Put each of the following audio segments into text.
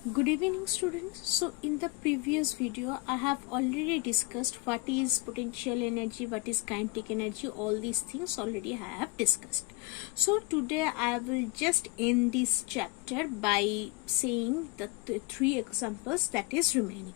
Good evening students. So in the previous video I have already discussed what is potential energy, what is kinetic energy, all these things already I have discussed. So today I will just end this chapter by saying the three examples that is remaining.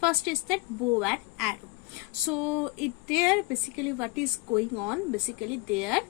First is that bow and arrow. So there basically what is going on, basically there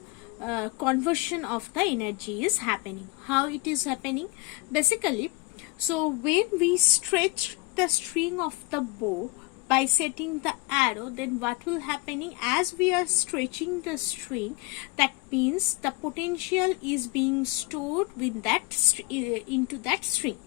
conversion of the energy is happening. How it is happening? Basically, so when we stretch the string of the bow by setting the arrow, then what will happening as we are stretching the string, that means the potential is being stored with that into that string,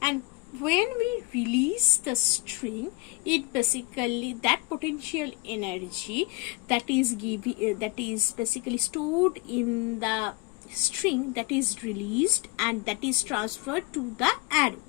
and when we release the string, it basically that potential energy that is basically stored in the string, that is released and that is transferred to the arrow,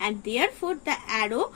and therefore the arrow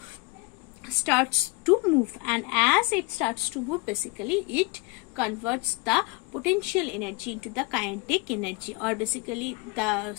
starts to move, and as it starts to move, basically it converts the potential energy into the kinetic energy, or basically the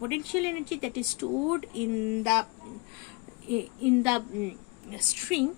potential energy that is stored in the string,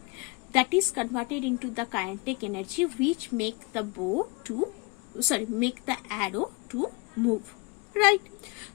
that is converted into the kinetic energy, which make the arrow to move, right?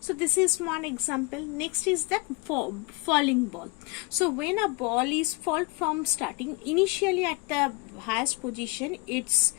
So this is one example. Next is that falling ball. So when a ball is fall from starting initially at the highest position, it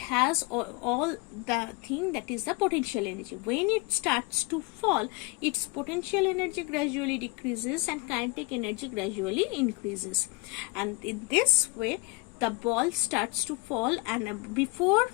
has all the thing that is the potential energy. When it starts to fall, its potential energy gradually decreases and kinetic energy gradually increases, and in this way the ball starts to fall, and before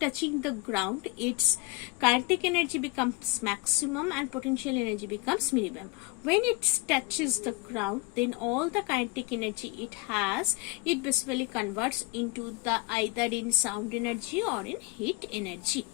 touching the ground, its kinetic energy becomes maximum and potential energy becomes minimum. When it touches the ground, then all the kinetic energy it has, it basically converts into the either in sound energy or in heat energy.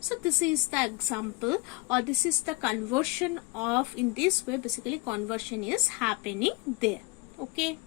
So this is the example, or this is the conversion of, in this way basically conversion is happening there. Okay,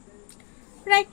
right?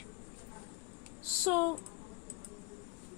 So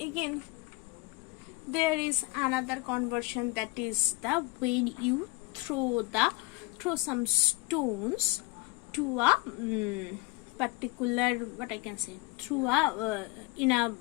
again, there is another conversion, that is the when you throw some stones to a particular, what I can say, through a in a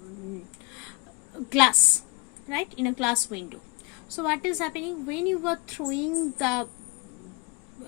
glass, right, in a glass window. So what is happening when you are throwing the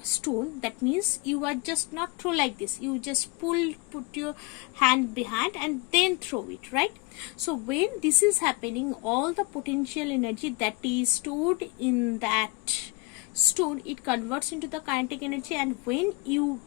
stone, that means you are just not throw like this, you just put your hand behind and then throw it, right? So when this is happening, all the potential energy that is stored in that stone, it converts into the kinetic energy, and when you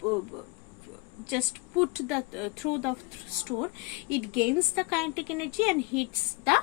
just put the throw the stone, it gains the kinetic energy and hits the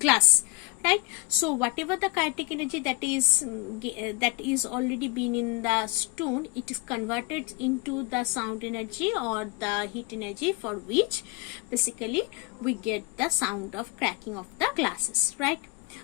glass, right? So whatever the kinetic energy that is already been in the stone, it is converted into the sound energy or the heat energy, for which basically we get the sound of cracking of the glasses, right?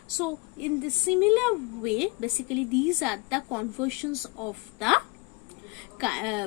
So in the similar way, basically these are the conversions of the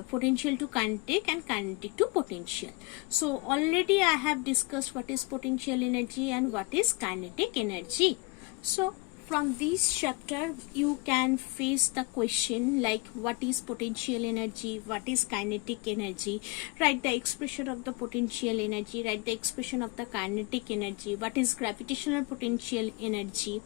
potential to kinetic and kinetic to potential. So already I have discussed what is potential energy and what is kinetic energy. So from this chapter you can face the question like, what is potential energy, what is kinetic energy, write the expression of the potential energy, write the expression of the kinetic energy, what is gravitational potential energy.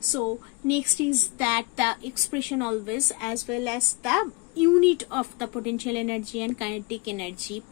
So next is that the expression always, as well as the unit of the potential energy and kinetic energy.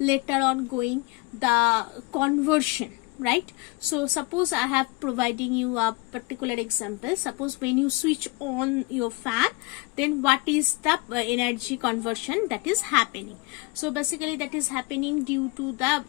Later on going the conversion, right? So suppose I have providing you a particular example. Suppose when you switch on your fan, then what is the energy conversion that is happening? So basically that is happening due to the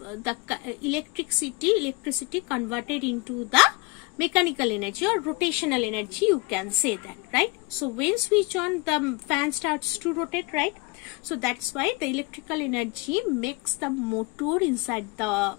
electricity converted into the mechanical energy or rotational energy, you can say that, right? So when switch on, the fan starts to rotate, right? So that's why the electrical energy makes the motor inside the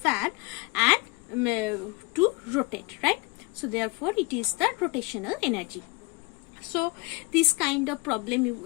fan and to rotate, right? So therefore it is the rotational energy. So this kind of problem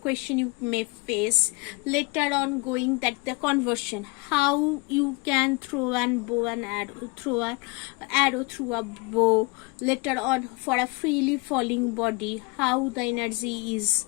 question you may face later on going, that the conversion, how you can throw an arrow through a bow. Later on, for a freely falling body, how the energy is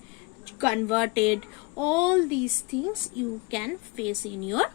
converted, all these things you can face in your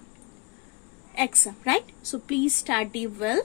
exam, right? So please study well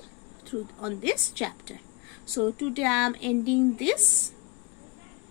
through on this chapter. So today I am ending this.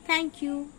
Thank you.